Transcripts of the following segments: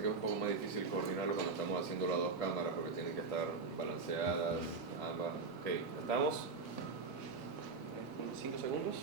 pasa es que es un poco más difícil coordinarlo cuando estamos haciendo las dos cámaras porque tienen que estar balanceadas ambas. Ok, ¿estamos? 5 segundos.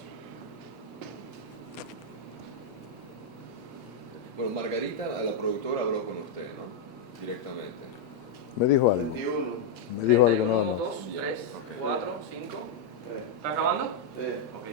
Bueno, Margarita, a la productora, habló con usted, ¿no? Directamente. Me dijo algo. 21. Me dijo algo 31, nada más. 2, 3, Ok. 4, 5. ¿Está acabando? Ok.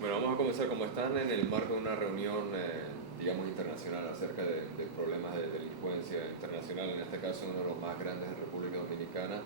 Bueno, vamos a comenzar. Como están en el marco de una reunión, digamos, internacional acerca de problemas de delincuencia internacional, en este caso uno de los más grandes de República Dominicana,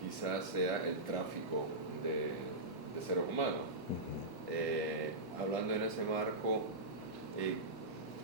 quizás sea el tráfico de seres humanos. Hablando en ese marco,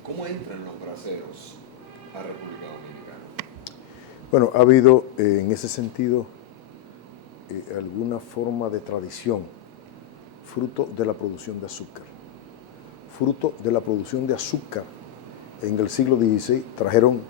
¿cómo entran los braceros a República Dominicana? Bueno, ha habido en ese sentido alguna forma de tradición, fruto de la producción de azúcar. Fruto de la producción de azúcar, en el siglo XVI trajeron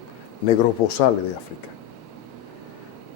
negros bozales de África.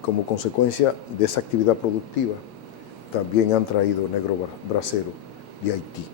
Como consecuencia de esa actividad productiva, también han traído negro bracero de Haití.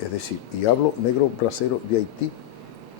Es decir, y hablo negro bracero de Haití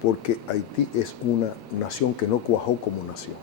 porque Haití es una nación que no cuajó como nación.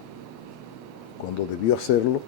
Cuando debió hacerlo,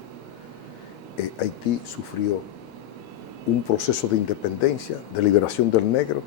Haití sufrió un proceso de independencia, de liberación del negro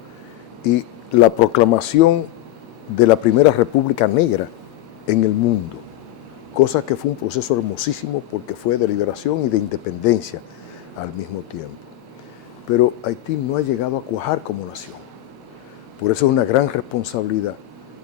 y la proclamación de la primera república negra en el mundo, cosa que fue un proceso hermosísimo porque fue de liberación y de independencia al mismo tiempo. Pero Haití no ha llegado a cuajar como nación. Por eso es una gran responsabilidad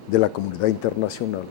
de la comunidad internacional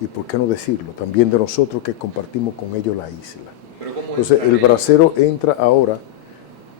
y, por qué no decirlo, también de nosotros que compartimos con ellos la isla. Entonces, el bracero entra ahora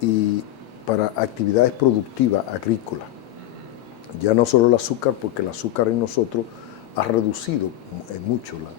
y para actividades productivas agrícolas. Ya no solo el azúcar, porque el azúcar en nosotros ha reducido en mucho la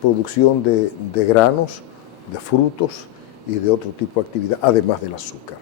producción de granos, de frutos y de otro tipo de actividad, además del azúcar.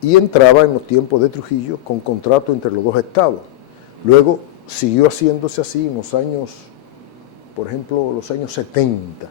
Y entraba en los tiempos de Trujillo con contrato entre los dos estados. Luego siguió haciéndose así en los años, por ejemplo, los años 70,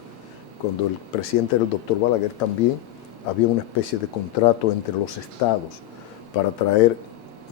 cuando el presidente era el doctor Balaguer, también había una especie de contrato entre los estados para traer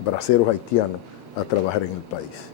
braceros haitianos a trabajar en el país.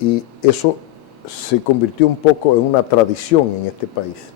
Y eso se convirtió un poco en una tradición en este país.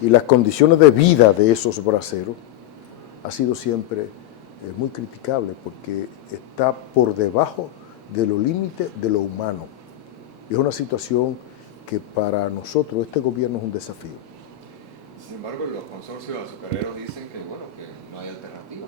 Y las condiciones de vida de esos braceros ha sido siempre muy criticable porque está por debajo de los límites de lo humano. Es una situación que para nosotros, este gobierno, es un desafío. Sin embargo, los consorcios azucareros dicen que, bueno, que no hay alternativa,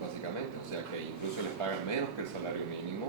básicamente. O sea, que incluso les pagan menos que el salario mínimo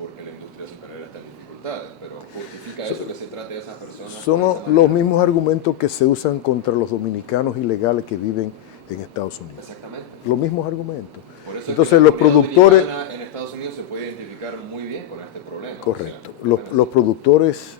porque la industria azucarera está en dificultades. Pero ¿justifica eso que se trate de esas personas? Son los mismos argumentos que se usan contra los dominicanos ilegales que viven en Estados Unidos. Exactamente. Los mismos argumentos. Por eso entonces, es que los productores... en Estados Unidos se puede identificar muy bien con este problema. Correcto. O sea, los productores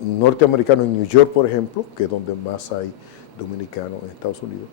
norteamericanos en New York, por ejemplo, que es donde más hay dominicanos en Estados Unidos,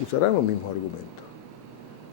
usarán los mismos argumentos.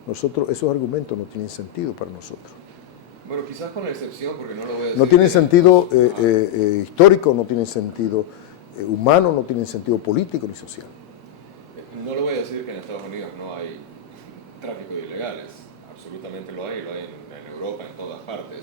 Nosotros, esos argumentos no tienen sentido para nosotros. Bueno, quizás con la excepción, porque no lo voy a decir. No tienen sentido histórico, no tienen sentido humano, no tienen sentido político ni social. No le voy a decir que en Estados Unidos no hay tráfico de ilegales, absolutamente lo hay en Europa, en todas partes,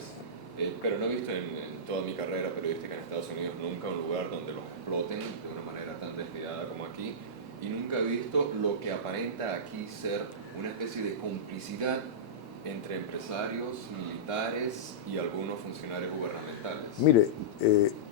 pero no he visto en toda mi carrera periodística en Estados Unidos nunca un lugar donde los exploten de una manera tan descuidada como aquí, y nunca he visto lo que aparenta aquí ser una especie de complicidad entre empresarios, militares y algunos funcionarios gubernamentales. Mire,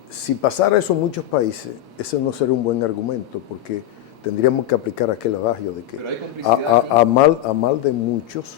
si pasara eso en muchos países, ese no sería un buen argumento, porque tendríamos que aplicar aquel adagio de que a mal de muchos,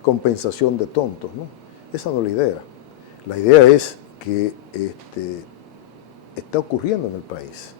compensación de tontos, ¿no? Esa no es la idea. La idea es que está ocurriendo en el país.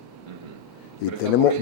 Y tenemos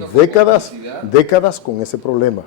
décadas con ese problema,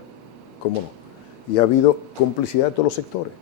¿cómo no? Y ha habido complicidad de todos los sectores.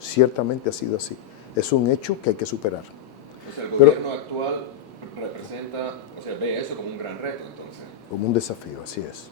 Ciertamente ha sido así. Es un hecho que hay que superar. O sea, el gobierno actual representa, o sea, ve eso como un gran reto, entonces. Como un desafío, así es.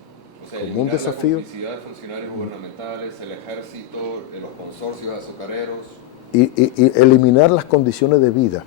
O sea, como un desafío. La complicidad de funcionarios gubernamentales, el ejército, los consorcios azucareros. Y eliminar las condiciones de vida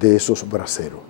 de esos braceros.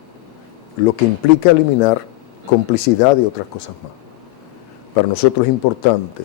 Lo que implica eliminar complicidad y otras cosas más. Para nosotros es importante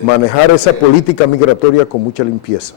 manejar esa política migratoria con mucha limpieza.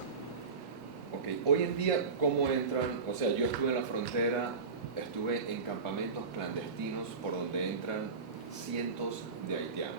Ok, hoy en día, ¿cómo entran O sea, yo estuve en la frontera, estuve en campamentos clandestinos por donde entran cientos de haitianos.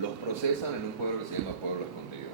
Los procesan en un pueblo que se llama Pueblo Escondido.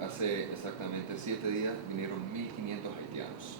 Hace exactamente 7 días vinieron 1.500 haitianos.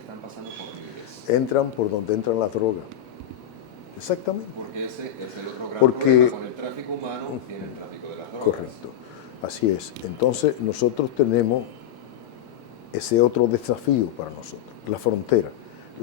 Están pasando por libres. Entran por donde entran las drogas. Exactamente. Porque ese es el otro gran Porque, problema. Con el tráfico humano viene el tráfico de las drogas. correcto. Así es. Entonces nosotros tenemos ese otro desafío para nosotros, la frontera,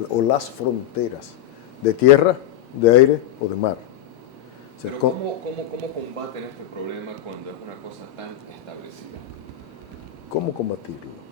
o las fronteras, de tierra, de aire o de mar. O sea, pero ¿cómo combaten este problema cuando es una cosa tan establecida? ¿Cómo combatirlo?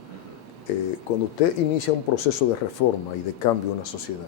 Cuando usted inicia un proceso de reforma y de cambio en una sociedad,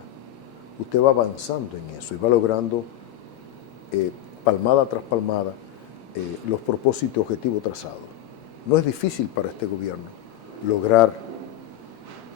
usted va avanzando en eso y va logrando palmada tras palmada los propósitos y objetivos trazados. No es difícil para este gobierno lograr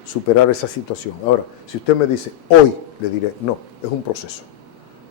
superar esa situación. Ahora, si usted me dice hoy, le diré, no, es un proceso.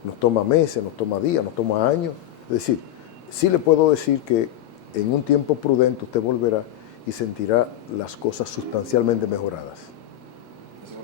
Nos toma meses, nos toma días, nos toma años. Es decir, sí le puedo decir que en un tiempo prudente usted volverá y sentirá las cosas sustancialmente mejoradas.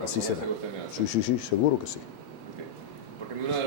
Así será. Sí, seguro que sí.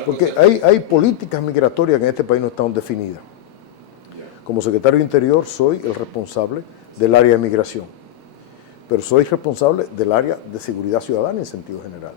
Porque hay políticas migratorias que en este país no están definidas. Como secretario de Interior soy el responsable del área de migración, pero soy responsable del área de seguridad ciudadana en sentido general.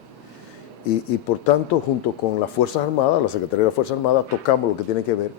Y por tanto, junto con las Fuerzas Armadas, la Secretaría de las Fuerzas Armadas, tocamos lo que tiene que ver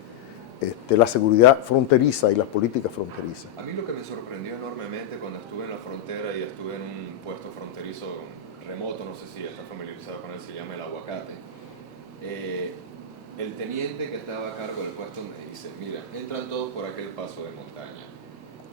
la seguridad fronteriza y las políticas fronterizas. A mí lo que me sorprendió enormemente cuando estuve en la frontera y estuve en un puesto fronterizo remoto, no sé si está familiarizado con él, se llama El Aguacate. El teniente que estaba a cargo del puesto me dice, mira, entran todos por aquel paso de montaña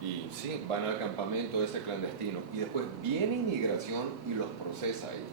y sí, van al campamento ese clandestino y después viene inmigración y los procesa ahí.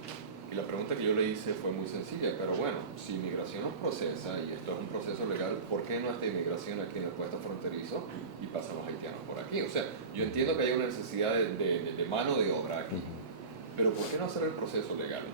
Y la pregunta que yo le hice fue muy sencilla, pero bueno, si inmigración nos procesa y esto es un proceso legal, ¿por qué no esta inmigración aquí en el puesto fronterizo y pasan los haitianos por aquí? O sea, yo entiendo que hay una necesidad de mano de obra aquí, pero ¿por qué no hacer el proceso legal?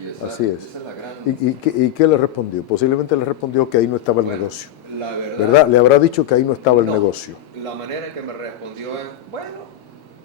Y así es. Esa es la gran... ¿Y qué le respondió? Posiblemente le respondió que ahí no estaba el negocio. La ¿Verdad? Le habrá dicho que ahí no estaba el negocio. La manera en que me respondió es, bueno,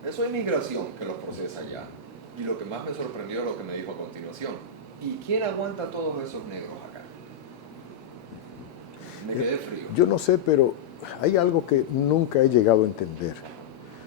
eso es inmigración que los procesa ya. Y lo que más me sorprendió es lo que me dijo a continuación. ¿Y quién aguanta todos esos negros acá? Me quedé frío. Yo no sé, pero hay algo que nunca he llegado a entender.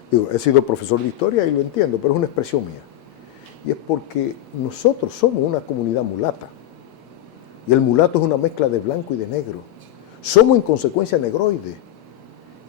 Digo, he sido profesor de historia y lo entiendo, pero es una expresión mía. Y es porque nosotros somos una comunidad mulata. Y el mulato es una mezcla de blanco y de negro. Somos en consecuencia negroides.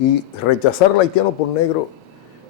Y rechazar al haitiano por negro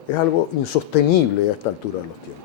es algo insostenible a esta altura de los tiempos.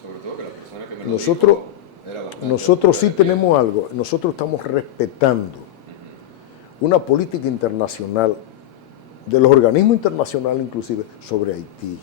Sobre todo que la persona que me lo dijo era bastante... Nosotros sí tenemos algo. Nosotros estamos respetando una política internacional, de los organismos internacionales inclusive, sobre Haití.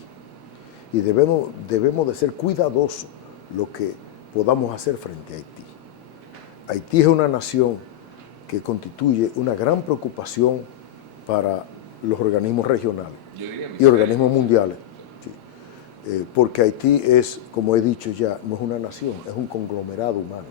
Y debemos de ser cuidadosos lo que podamos hacer frente a Haití. Haití es una nación que constituye una gran preocupación para los organismos regionales y organismos mundiales. Sí. Porque Haití es, como he dicho ya, no es una nación, es un conglomerado humano.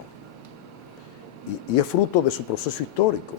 Y es fruto de su proceso histórico.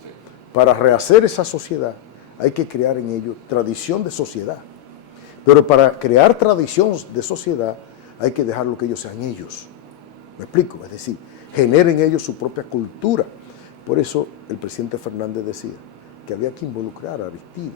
Para rehacer esa sociedad hay que crear en ello tradición de sociedad. Pero para crear tradición de sociedad hay que dejar lo que ellos sean ellos. ¿Me explico? Es decir, generen ellos su propia cultura. Por eso el presidente Fernández decía que había que involucrar a Aristide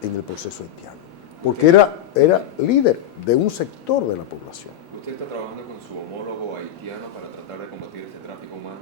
en el proceso haitiano. Porque era líder de un sector de la población. ¿Usted está trabajando con su homólogo haitiano para tratar de combatir este tráfico humano?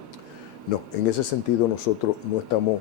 No, en ese sentido nosotros no estamos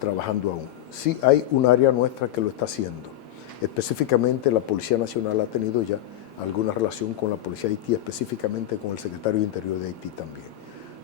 trabajando aún. Sí hay un área nuestra que lo está haciendo. Específicamente la Policía Nacional ha tenido ya alguna relación con la Policía de Haití, específicamente con el Secretario de Interior de Haití también.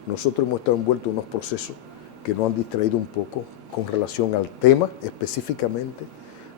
Nosotros hemos estado envueltos en unos procesos que nos han distraído un poco con relación al tema específicamente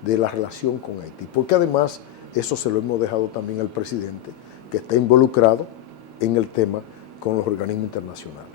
de la relación con Haití, porque además eso se lo hemos dejado también al presidente, que está involucrado en el tema con los organismos internacionales.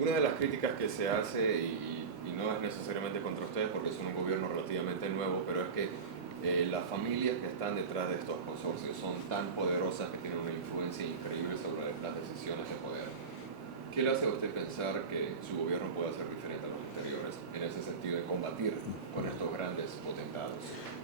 Una de las críticas que se hace, y no es necesariamente contra ustedes porque son un gobierno relativamente nuevo, pero es que las familias que están detrás de estos consorcios son tan poderosas que tienen una influencia increíble sobre las decisiones de poder. ¿Qué le hace a usted pensar que su gobierno pueda ser diferente a los anteriores en ese sentido de combatir con estos grandes potentados?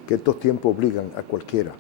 Que estos tiempos obligan a cualquiera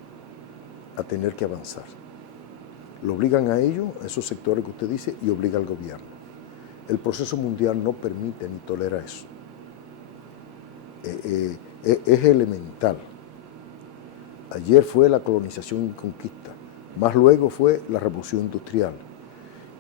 a tener que avanzar. Lo obligan a ellos, a esos sectores que usted dice, y obliga al gobierno. El proceso mundial no permite ni tolera eso. Es elemental. Ayer fue la colonización y conquista, más luego fue la revolución industrial,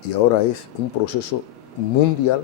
y ahora es un proceso mundial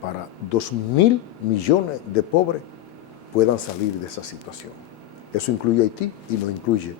para 2.000 millones de pobres puedan salir de esa situación. Eso incluye a Haití y nos incluye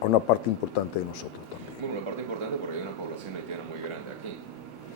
a una parte importante de nosotros también. Bueno, una parte importante porque hay una población haitiana muy grande aquí,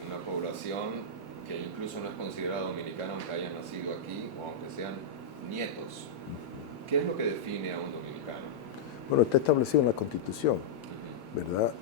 una población que incluso no es considerada dominicana aunque hayan nacido aquí o aunque sean nietos. ¿Qué es lo que define a un dominicano? Bueno, está establecido en la Constitución, ¿verdad?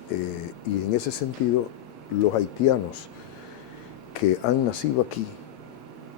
Y en ese sentido, los haitianos que han nacido aquí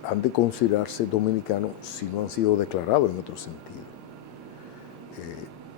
han de considerarse dominicanos si no han sido declarados en otro sentido.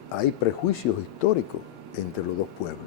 Hay prejuicios históricos entre los dos pueblos.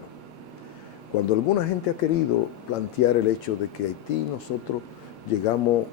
Cuando alguna gente ha querido plantear el hecho de que Haití y nosotros llegamos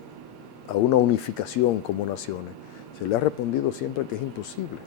a una unificación como naciones, se le ha respondido siempre que es imposible,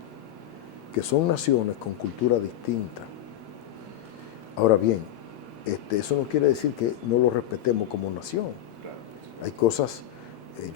que son naciones con cultura distinta. Ahora bien, eso no quiere decir que no lo respetemos como nación. Claro. Hay cosas,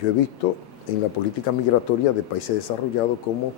yo he visto en la política migratoria de países desarrollados cómo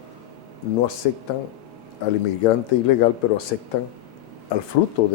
no aceptan al inmigrante ilegal, pero aceptan al fruto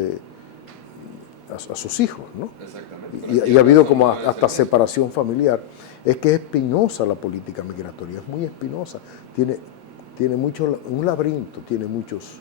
a sus hijos, ¿no? Exactamente. Y ha habido como hasta separación familiar. Es que es espinosa la política migratoria, es muy espinosa. Tiene un laberinto, tiene muchos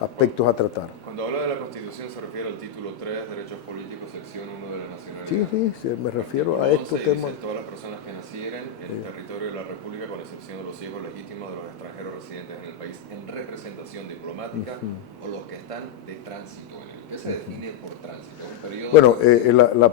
aspectos a tratar. Cuando habla de la Constitución se refiere al título 3, Derechos Políticos, sección 1 de la Nacionalidad. Sí, me refiero a estos temas. Dice, todas las personas que nacieren en el territorio de la República, con excepción de los hijos legítimos de los extranjeros residentes en el país en representación diplomática o los que están de tránsito en él. ¿Qué se define por tránsito? Un periodo. Bueno,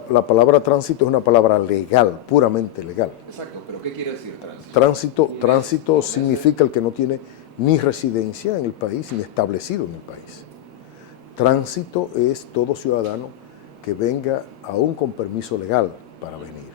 la palabra tránsito es una palabra legal, puramente legal. Exacto, pero ¿qué quiere decir tránsito? Tránsito significa el que no tiene ni residencia en el país, ni establecido en el país. Tránsito es todo ciudadano que venga aún con permiso legal para venir,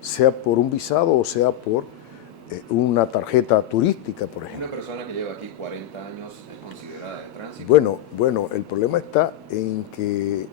sea por un visado o sea por una tarjeta turística, por ejemplo. Una persona que lleva aquí 40 años es considerada de tránsito. Bueno, el problema está en que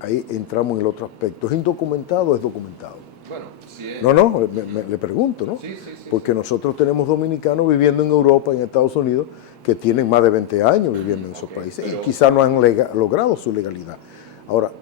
ahí entramos en el otro aspecto. ¿Es indocumentado o es documentado? Bueno, sí es. No, le pregunto, ¿no? Sí. Porque nosotros tenemos dominicanos viviendo en Europa, en Estados Unidos, que tienen más de 20 años viviendo en esos países y quizás no han logrado su legalidad. Ahora,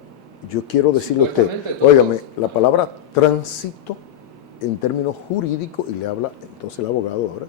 yo quiero decirle a usted, óigame, la palabra tránsito en términos jurídicos, y le habla entonces el abogado ahora,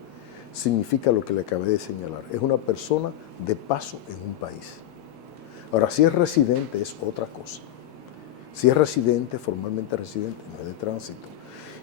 significa lo que le acabé de señalar. Es una persona de paso en un país. Ahora, si es residente es otra cosa. Si es residente, formalmente residente, no es de tránsito.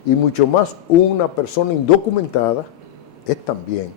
Y mucho más, una persona indocumentada es también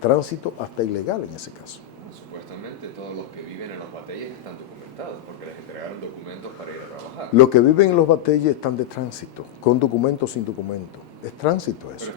tránsito hasta ilegal en ese caso. Supuestamente todos los que viven en los batalles están documentados porque les entregaron documentos para ir a trabajar. Los que viven en los batalles están de tránsito, con documento o sin documento. Es tránsito eso.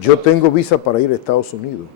Yo tengo visa para ir a Estados Unidos.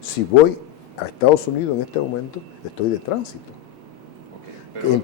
Si voy a Estados Unidos en este momento, estoy de tránsito.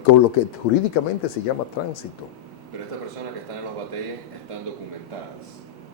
Con lo que jurídicamente se llama tránsito. Pero estas personas que están en los batalles están documentadas,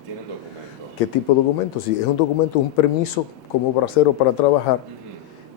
tienen documentos. ¿Qué tipo de documento? Si es un documento, un permiso como bracero para trabajar,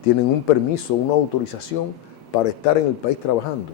tienen un permiso, una autorización para estar en el país trabajando.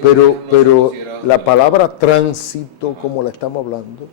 Pero la palabra tránsito, como la estamos hablando,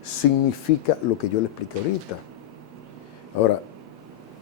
significa lo que yo le expliqué ahorita. Ahora,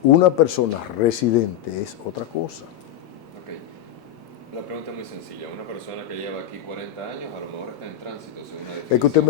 una persona residente es otra cosa. La pregunta es muy sencilla. Una persona que lleva aquí 40 años a lo mejor está en tránsito. Es que usted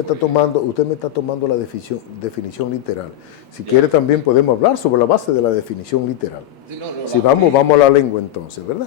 me está tomando la definición literal. Si quiere también podemos hablar sobre la base de la definición literal. Si vamos a la lengua entonces, ¿verdad?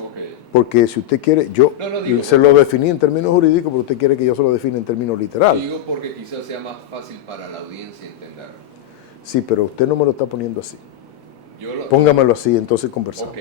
Porque si usted quiere, yo se lo definí en términos jurídicos, pero usted quiere que yo se lo define en términos literales. Digo porque quizás sea más fácil para la audiencia entender. Sí, pero usted no me lo está poniendo así. Póngamelo así, entonces conversamos.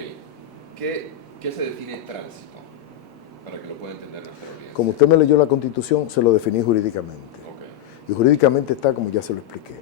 ¿Qué se define tránsito? Para que lo pueda entender nuestra audiencia. Como usted me leyó la Constitución, se lo definí jurídicamente. Y jurídicamente está como ya se lo expliqué.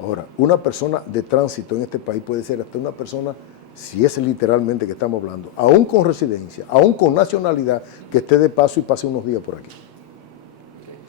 Ahora, una persona de tránsito en este país puede ser hasta una persona, si es literalmente que estamos hablando, aún con residencia, aún con nacionalidad, que esté de paso y pase unos días por aquí.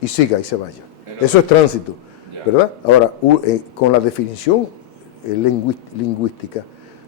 Y siga y se vaya. Eso es tránsito, ¿verdad? Ahora, con la definición lingüística,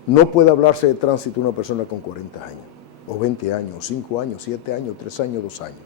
No puede hablarse de tránsito una persona con 40 años, o 20 años, o 5 años, 7 años, 3 años, 2 años.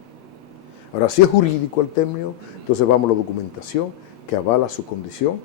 Ahora, si es jurídico el término, entonces vamos a la documentación que avala su condición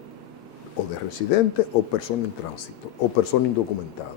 o de residente o persona en tránsito o persona indocumentada.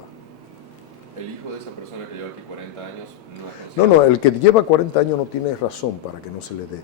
El hijo de esa persona que lleva aquí 40 años no es No, no, el que lleva 40 años no tiene razón para que no se le dé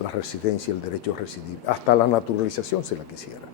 la residencia, el derecho a residir. Hasta la naturalización se la quisiera.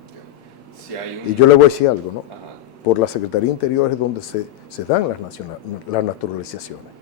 Si hay un... Y yo le voy a decir algo, ¿no? Ajá. Por la Secretaría de Interior es donde se dan las naturalizaciones.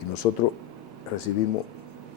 Y nosotros recibimos,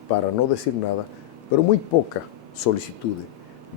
para no decir nada, pero muy pocas solicitudes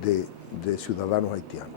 de ciudadanos haitianos.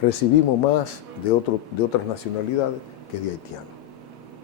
Recibimos más de otras nacionalidades que de haitianos.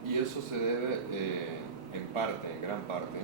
Y eso se debe, en parte, en gran parte,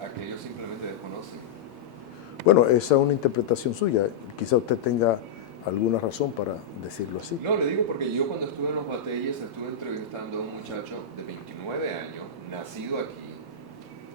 a que ellos simplemente desconocen. Bueno, esa es una interpretación suya. Quizá usted tenga alguna razón para decirlo así. No, le digo porque yo cuando estuve en los batalles estuve entrevistando a un muchacho de 29 años, nacido aquí,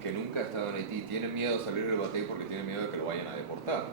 que nunca ha estado en Haití, tiene miedo de salir del batey porque tiene miedo de que lo vayan a deportar.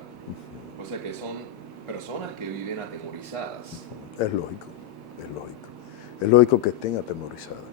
O sea que son personas que viven atemorizadas. Es lógico, es lógico. Es lógico que estén atemorizadas.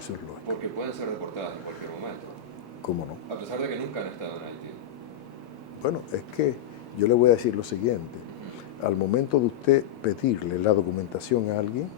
Eso es lógico. Porque pueden ser deportadas en cualquier momento. ¿Cómo no? A pesar de que nunca han estado en Haití. Bueno, es que yo le voy a decir lo siguiente. Al momento de usted pedirle la documentación a alguien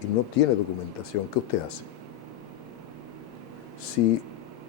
y no tiene documentación, ¿qué usted hace? Si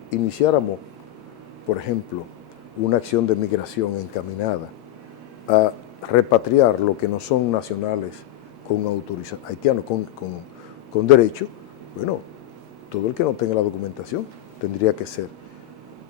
iniciáramos, por ejemplo, una acción de migración encaminada a repatriar lo que no son nacionales con autorización, haitianos con derecho, bueno, todo el que no tenga la documentación tendría que ser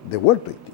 devuelto a Haití.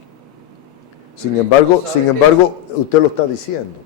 Sin embargo, usted lo está diciendo.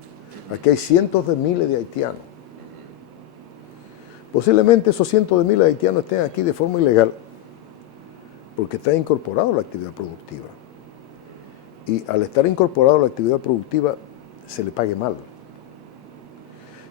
Aquí hay cientos de miles de haitianos. Posiblemente esos cientos de miles de haitianos estén aquí de forma ilegal, porque está incorporado a la actividad productiva. Y al estar incorporado a la actividad productiva, se le pague mal.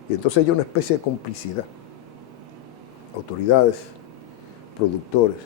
Y entonces hay una especie de complicidad. Autoridades, productores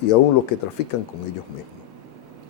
y aún los que trafican con ellos mismos.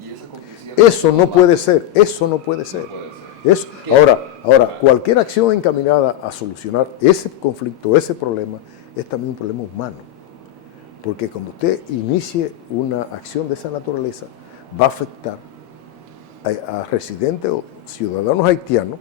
¿Y esa complicidad? Eso no puede ser, eso no puede ser. Eso. Ahora, cualquier acción encaminada a solucionar ese conflicto, ese problema, es también un problema humano. Porque cuando usted inicie una acción de esa naturaleza, va a afectar a residentes o ciudadanos haitianos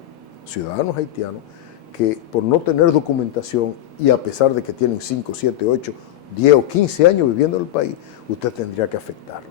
que por no tener documentación y a pesar de que tienen 5, 7, 8, 10 o 15 años viviendo en el país, usted tendría que afectarlo.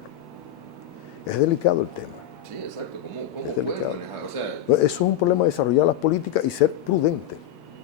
Es delicado el tema. Sí, exacto. ¿Cómo Es pueden delicado. manejar? O sea, Eso es un problema de desarrollar las políticas y ser prudente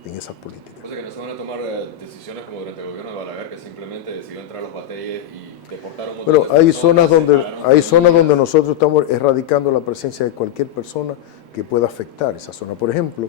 en esas políticas. que no se van a tomar decisiones como durante el gobierno de Balaguer, que simplemente decidió entrar a los batalles y deportar a un montón de Bueno, hay zonas personas, donde nosotros estamos erradicando la presencia de cualquier persona que pueda afectar esa zona. Por ejemplo,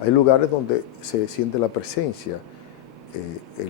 hay lugares donde se siente la presencia.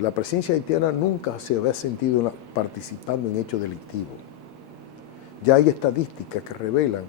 La presencia haitiana nunca se había sentido participando en hechos delictivos. Ya hay estadísticas que revelan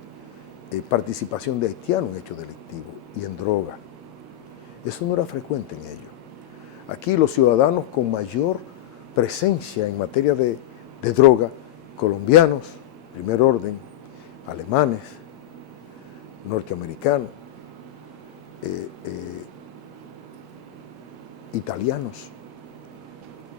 participación de haitianos en hechos delictivos y en droga. Eso no era frecuente en ellos. Aquí los ciudadanos con mayor presencia en materia de droga, colombianos, primer orden, alemanes, norteamericanos, italianos,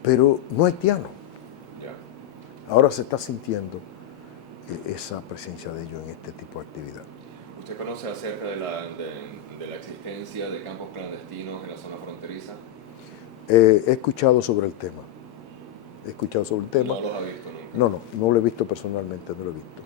pero no haitianos. Ahora se está sintiendo esa presencia de ellos en este tipo de actividad. ¿Usted conoce acerca de la existencia de campos clandestinos en la zona fronteriza? He escuchado sobre el tema. ¿No los ha visto nunca? No lo he visto personalmente, no lo he visto.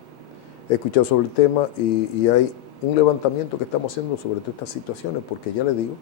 He escuchado sobre el tema y hay un levantamiento que estamos haciendo sobre todas estas situaciones, porque ya le digo,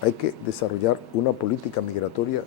hay que desarrollar una política migratoria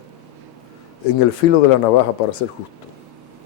en el filo de la navaja para ser justo.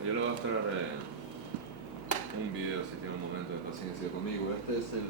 Yo le voy a mostrar un video si tiene un momento de paciencia conmigo. Este es el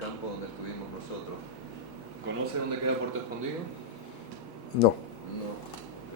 campo donde estuvimos nosotros. ¿Conoce dónde queda Puerto Escondido? No. No.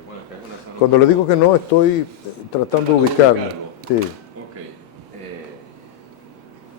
Bueno, que es una zona... Cuando le digo que no, estoy tratando de ubicarlo. Sí. Ok.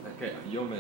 Es que yo me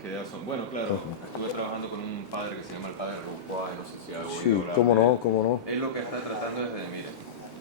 quedé asombrado. Bueno, claro, estuve trabajando con un padre que se llama el padre Rupoa, no sé si ha oído Sí, hablar cómo de él. no. Él lo que está tratando es de, miren,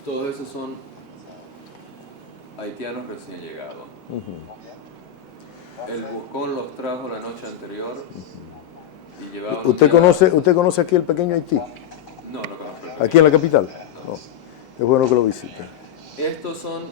todos esos son haitianos recién llegados. El Buscón los trajo la noche anterior y llevaban... ¿Usted conoce aquí el pequeño Haití? No, no conozco. ¿Aquí en la capital? No. Es bueno que lo visite. Estos son...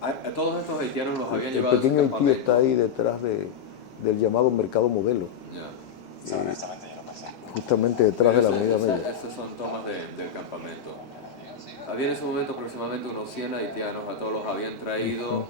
a todos estos haitianos los habían El llevado a ese pequeño Haití campamento. está ahí detrás del llamado mercado modelo. Ya. Justamente detrás de la avenida Mella. Estas son tomas del campamento. Había en ese momento aproximadamente unos 100 haitianos, a todos los habían traído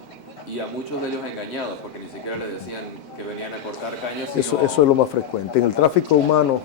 y a muchos de ellos engañados, porque ni siquiera les decían que venían a cortar cañas. Eso es lo más frecuente. En el tráfico humano,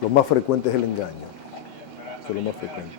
lo más frecuente es el engaño. Eso es lo más frecuente.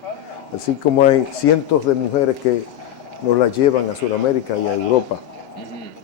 Así como hay cientos de mujeres que nos las llevan a Sudamérica y a Europa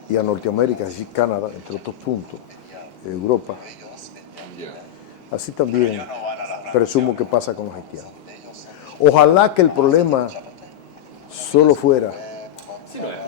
y a Norteamérica, así Canadá, entre otros puntos, Europa. Así también presumo que pasa con los haitianos. Ojalá que el problema solo fuera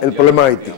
el problema de Haití.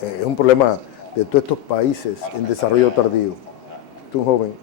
Es un problema de todos estos países en desarrollo tardío. Tú, joven,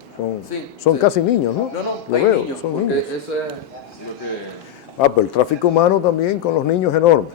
son casi niños, ¿no? No, lo hay veo, niños, son porque niños. eso es lo que... Pero el tráfico humano también con los niños es enorme.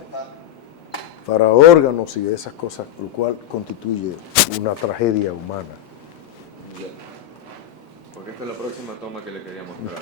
Para órganos y esas cosas, lo cual constituye una tragedia humana. Porque esta es la próxima toma que le quería mostrar.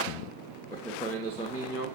Usted está viendo esos niños.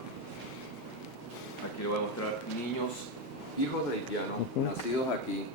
Aquí le voy a mostrar niños, hijos de haitianos, nacidos aquí,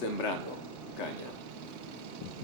sembrando caña.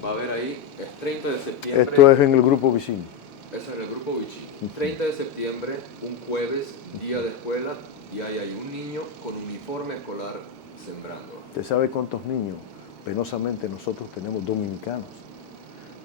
Va a ver ahí, es 30 de septiembre. Esto es en el grupo Vicini. Eso es en el grupo Vicini. 30 de septiembre, un jueves, día de escuela, y hay ahí un niño con uniforme escolar sembrando. ¿Usted sabe cuántos niños, penosamente, nosotros tenemos dominicanos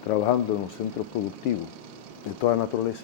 trabajando en los centros productivos de toda naturaleza?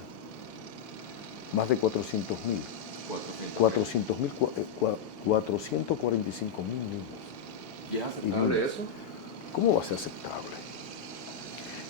Más de 400.000. 445.000 niños. ¿Y es aceptable eso? ¿Cómo va a ser aceptable?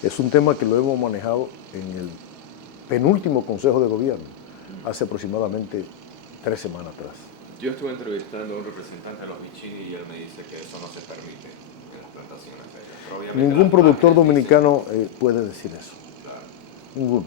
Es un tema que lo hemos manejado en el penúltimo Consejo de Gobierno, hace aproximadamente 3 semanas atrás. Yo estuve entrevistando a un representante de los Vicini y él me dice que eso no se permite en las plantaciones de ellos. Pero obviamente Ningún productor dominicano puede decir eso. Claro. Ninguno.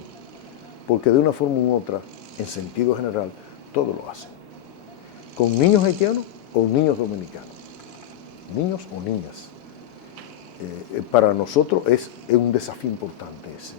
Porque de una forma u otra, en sentido general, todo lo hacen. Con niños haitianos o niños dominicanos. Niños o niñas. Para nosotros es un desafío importante ese.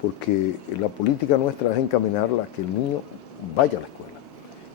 Porque la política nuestra es encaminarla a que el niño vaya a la escuela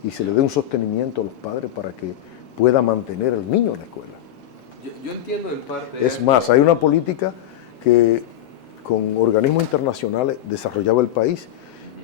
y se le dé un sostenimiento a los padres para que pueda mantener el niño en la escuela. Yo entiendo en parte... Es más, hay una política que con organismos internacionales desarrollaba el país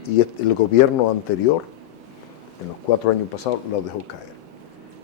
y el gobierno anterior, en los 4 años pasados, lo dejó caer.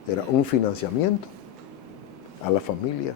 Era un financiamiento a la familia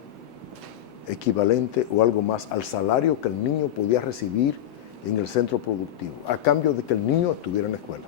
equivalente o algo más al salario que el niño podía recibir en el centro productivo, a cambio de que el niño estuviera en la escuela.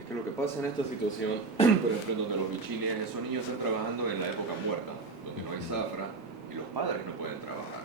Es que lo que pasa en esta situación, por ejemplo, en donde los bichines, esos niños están trabajando en la época muerta, donde no hay zafra y los padres no pueden trabajar.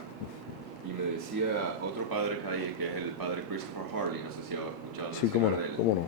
Y me decía otro padre ahí, que es el padre Christopher Harley, no sé si ha escuchado Sí, cómo no, de él, cómo no.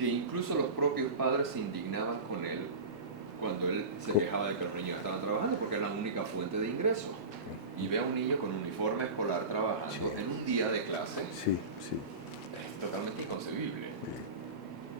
que incluso los propios padres se indignaban con él cuando él se quejaba de que los niños estaban trabajando porque era la única fuente de ingresos. Y ve a un niño con uniforme escolar trabajando en un día de clase. Sí. Es totalmente inconcebible.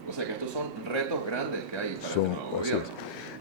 O sea que estos son retos grandes que hay para este nuevo gobierno.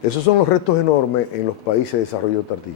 Esos son los retos enormes en los países de desarrollo tardío.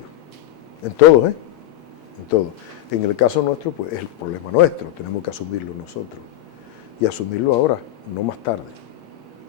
En todos, En todos. En el caso nuestro, pues es el problema nuestro, tenemos que asumirlo nosotros. Y asumirlo ahora, no más tarde,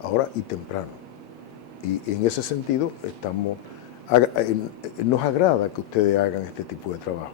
ahora y temprano. Y en ese sentido nos agrada que ustedes hagan este tipo de trabajo.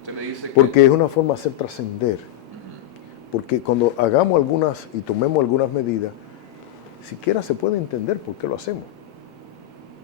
Usted me dice que... Porque es una forma de hacer trascender. Porque cuando hagamos algunas y tomemos algunas medidas, siquiera se puede entender por qué lo hacemos.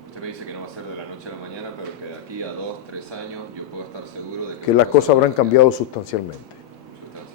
Usted me dice que no va a ser de la noche a la mañana, pero que de aquí a 2, 3 años yo puedo estar seguro de que las cosas habrán cambiado sustancialmente.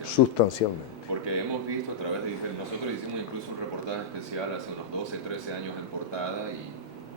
Sustancialmente. Porque hemos visto a través de... Nosotros hicimos incluso un reportaje especial hace unos 12, 13 años en portada y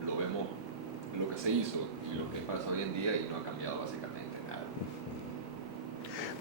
lo vemos lo que se hizo y lo que pasa hoy en día y no ha cambiado básicamente nada.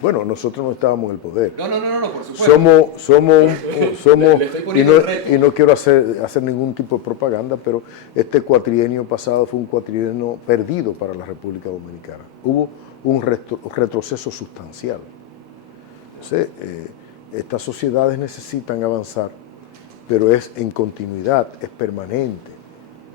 Bueno, nosotros no estábamos en el poder. No, por supuesto. Somos Le estoy poniendo el reto. y no quiero hacer ningún tipo de propaganda, pero este cuatrienio pasado fue un cuatrienio perdido para la República Dominicana. Hubo un retroceso sustancial. Entonces, estas sociedades necesitan avanzar, pero es en continuidad, es permanente,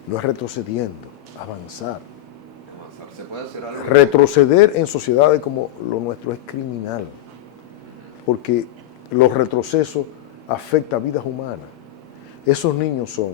no es retrocediendo, avanzar. ¿Se puede hacer algo? Retroceder en sociedades como lo nuestro es criminal, porque los retrocesos afectan a vidas humanas. Esos niños son,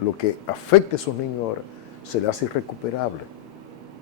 lo que afecta a esos niños ahora, se les hace irrecuperable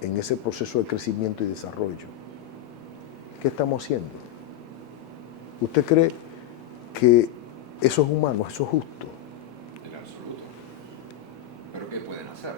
en ese proceso de crecimiento y desarrollo. ¿Qué estamos haciendo? ¿Usted cree que eso es humano, eso es justo? En absoluto. ¿Pero qué pueden hacer?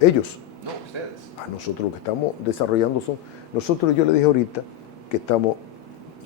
Ellos. No, ustedes. A nosotros lo que estamos desarrollando son, nosotros, yo le dije ahorita que estamos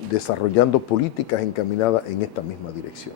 desarrollando políticas encaminadas en esta misma dirección.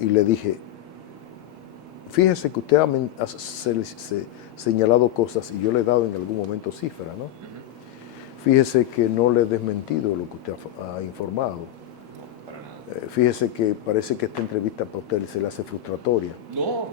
Y le dije, fíjese que usted ha señalado cosas y yo le he dado en algún momento cifras, ¿no? Fíjese que no le he desmentido lo que usted ha informado. No, para nada. Fíjese que parece que esta entrevista para usted se le hace frustratoria. No,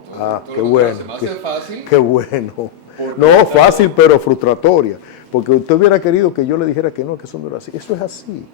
Qué bueno. Se me hace fácil. Qué bueno. No, fácil, pero frustratoria. Porque usted hubiera querido que yo le dijera que no, que eso no era así. Eso es así.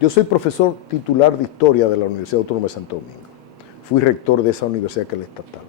Yo soy profesor titular de Historia de la Universidad Autónoma de Santo Domingo. Fui rector de esa universidad que es la estatal.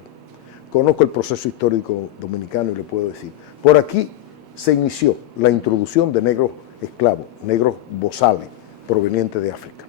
Conozco el proceso histórico dominicano y le puedo decir, por aquí se inició la introducción de negros esclavos, negros bozales, provenientes de África.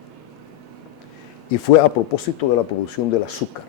Y fue a propósito de la producción del azúcar.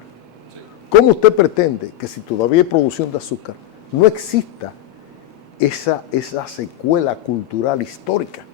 ¿Cómo usted pretende que si todavía hay producción de azúcar, no exista esa secuela cultural histórica,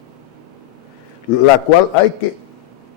la cual hay que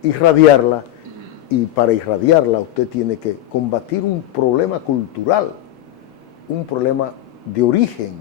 irradiarla? Y para irradiarla usted tiene que combatir un problema cultural, un problema de origen.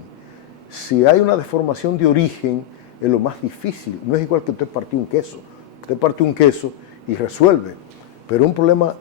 Si hay una deformación de origen, es lo más difícil. No es igual que usted partió un queso. Usted parte un queso y resuelve. Pero un problema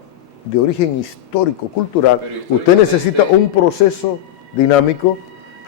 de origen histórico, cultural, usted necesita un proceso dinámico,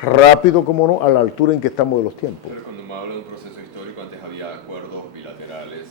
rápido, como no, a la altura en que estamos de los tiempos. Pero cuando me habla de un proceso histórico, antes había acuerdos bilaterales,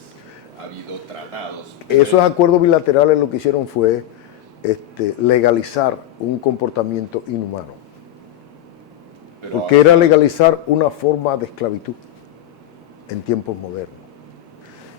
ha habido tratados. Esos acuerdos bilaterales lo que hicieron fue legalizar un comportamiento inhumano. Porque era legalizar una forma de esclavitud en tiempos modernos.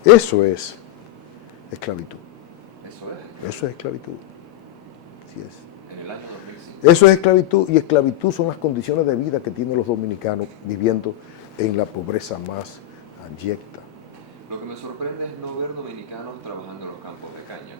Eso es esclavitud. Eso es esclavitud. Así es. En el año 2005. Eso es esclavitud, y esclavitud son las condiciones de vida que tienen los dominicanos viviendo en la pobreza más abyecta. Lo que me sorprende es no ver dominicanos trabajando en los campos de caña.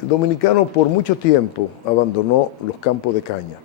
El dominicano por mucho tiempo abandonó los campos de caña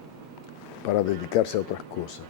para dedicarse a otras cosas,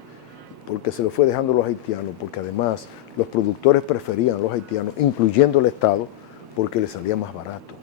porque se lo fue dejando a los haitianos, porque además los productores preferían a los haitianos, incluyendo el Estado, porque les salía más barato,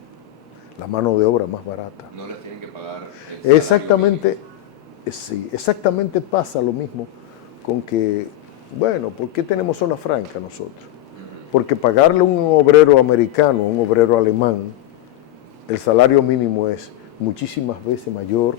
la mano de obra más barata. No les tienen que pagar. Exactamente, sí, exactamente pasa lo mismo con que, bueno, ¿por qué tenemos zona franca nosotros? Porque pagarle a un obrero americano, a un obrero alemán, el salario mínimo es muchísimas veces mayor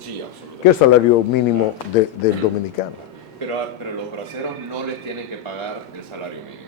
que el salario mínimo del dominicano. Pero los braceros no les tienen que pagar el salario mínimo.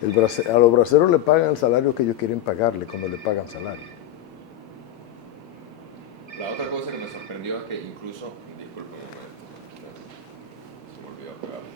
A los braceros le pagan el salario que ellos quieren pagarle cuando le pagan salario. La otra cosa que me sorprendió es que incluso, disculpen un momento, se me olvidó apagarlo.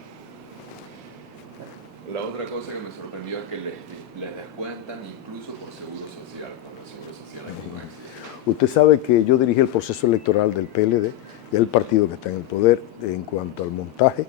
La otra cosa que me sorprendió es que les descuentan incluso por seguro social, cuando el seguro social aquí no existe. Usted sabe que yo dirigí el proceso electoral del PLD, y el partido que está en el poder, en cuanto al montaje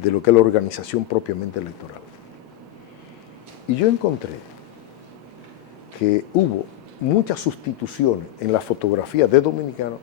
de lo que es la organización propiamente electoral. Y yo encontré que hubo muchas sustituciones en la fotografía de dominicanos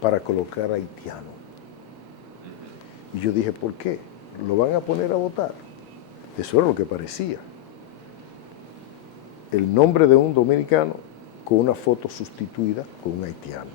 para colocar haitianos. Y yo dije, ¿por qué? ¿Lo van a poner a votar? Eso era lo que parecía. El nombre de un dominicano con una foto sustituida con un haitiano.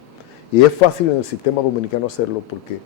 Y es fácil en el sistema dominicano hacerlo porque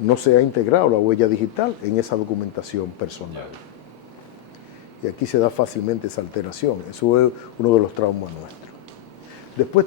no se ha integrado la huella digital en esa documentación personal. Y aquí se da fácilmente esa alteración. Eso es uno de los traumas nuestros. Después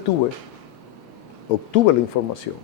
obtuve la información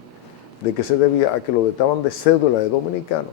de que se debía a que lo dotaban de cédula de dominicano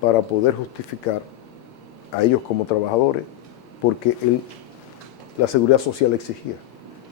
para poder justificar a ellos como trabajadores, porque la seguridad social exigía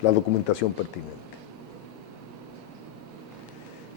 la documentación pertinente.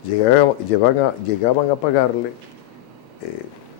Llegaban a pagarle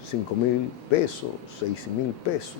5,000 pesos, 6,000 pesos.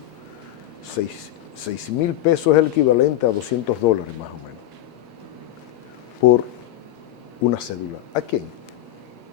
6,000 pesos es el equivalente a $200 más o menos, por una cédula. ¿A quién?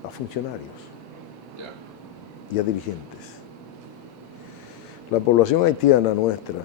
A funcionarios. y a dirigentes. La población haitiana nuestra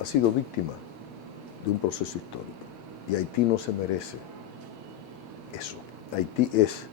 ha sido víctima de un proceso histórico y Haití no se merece eso. Haití es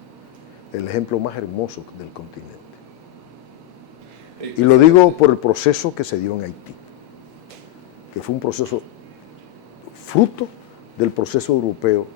el ejemplo más hermoso del continente. Y lo digo por el proceso que se dio en Haití, que fue un proceso fruto del proceso europeo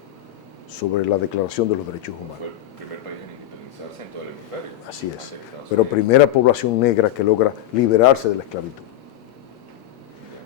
sobre la Declaración de los Derechos Humanos. Fue el primer país en independizarse en todo el hemisferio. Así es, Estados pero Unidos. primera población negra que logra liberarse de la esclavitud.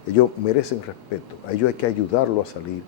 Ellos merecen respeto, a ellos hay que ayudarlo a salir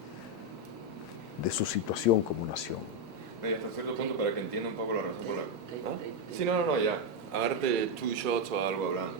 de su situación como nación. Y hasta cierto punto para que entienda un poco la razón por la... ¿Ah? Sí, no, ya. Agárrate two shots o algo hablando.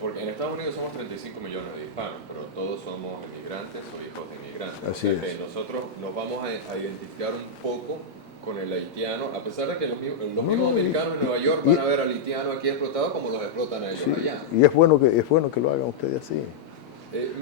Porque en Estados Unidos somos 35 millones de hispanos, pero todos somos inmigrantes o hijos de inmigrantes. Así o sea, es. que nosotros nos vamos a identificar un poco con el haitiano, a pesar de que los mismos americanos en Nueva York van a ver al haitiano aquí explotado como los explotan a ellos Sí, allá. y es bueno que lo hagan ustedes así.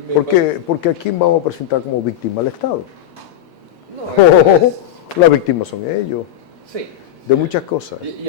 Me Porque ¿a quién vamos a presentar como víctima? Al Estado. No, Las víctimas son ellos, sí. de muchas cosas. Y